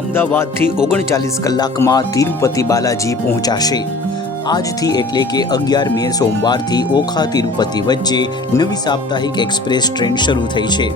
અમદાવાદથી 39 કલાકમાં તિરુપતિ બાલાજી પહોંચાશે। આજથી એટલે કે 11 મે સોમવારથી ઓખા તિરુપતિ વચ્ચે નવી સાપ્તાહિક એક્સપ્રેસ ટ્રેન શરૂ થઈ છે।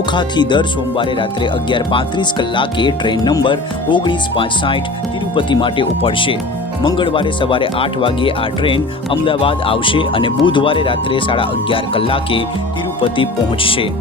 ઓખાથી દર સોમવારે રાત્રે 11:35 કલાકે ટ્રેન નંબર 19:65 તિરુપતિ માટે ઉપડશે। મંગળવારે સવારે 8 વાગ્યે આ ટ્રેન અમદાવાદ આવશે અને બુધવારે રાત્રે 11:30 કલાકે તિરુપતિ પહોંચશે।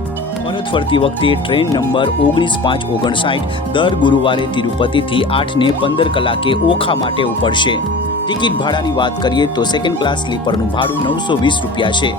પરત ફરતી વખતે ટ્રેન નંબર 19:59 દર ગુરુવારે તિરુપતિથી 8:15 કલાકે ઓખા માટે ઉપડશે। ટિકિટ ભાડાની વાત કરીએ તો સેકન્ડ ક્લાસ સ્લીપરનું ભાડું 920 રૂપિયા છે।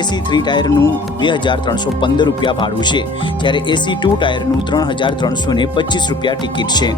એસી 3 ટાયરનું 2315 રૂપિયા ભાડું છે, જ્યારે એસી 2 ટાયરનું 3325 રૂપિયા ટિકિટ છે।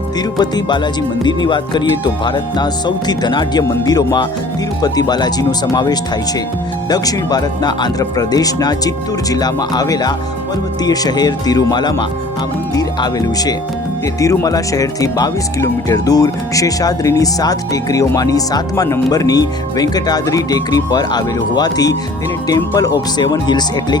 તિરુપતિ બાલાજી મંદિરની વાત કરીએ તો ભારતના સૌથી ધનાઢ્ય મંદિરોમાં તિરુપતિ બાલાજીનો સમાવેશ થાય છે। દક્ષિણ ભારતના આંધ્રપ્રદેશના ચિત્તૂર જિલ્લામાં આવેલા પર્વતીય શહેર તિરુમાલામાં આ મંદિર આવેલું છે। તે તિરુમલા શહેરથી 22 કિલોમીટર દૂર શેષાદ્રીની 7 ટેકરીઓમાંની 7મા નંબરની વેંકટાદ્રી ટેકરી પર આવેલું હોવાથી તેને ટેમ્પલ ઓફ 7 હિલ્સ એટલે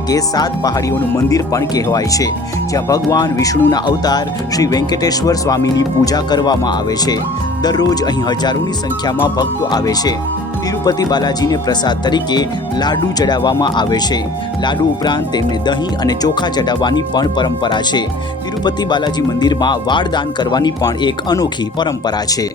કે 7 પહાડીઓનું મંદિર પણ કહેવાય છે, જ્યાં ભગવાન વિષ્ણુના અવતાર શ્રી વેંકટેશ્વર સ્વામીની પૂજા કરવામાં આવે છે। દરરોજ અહીં હજારોની સંખ્યામાં ભક્તો આવે છે। તિરુપતિ બાલાજીને પ્રસાદ તરીકે લાડુ ચડાવવામાં આવે છે। લાડુ ઉપરાંત તેમને દહીં અને ચોખા ચડાવવાની પણ પરંપરા છે। તિરુપતિ બાલાજી મંદિરમાં વાળ દાન કરવાની પણ એક અનોખી પરંપરા છે।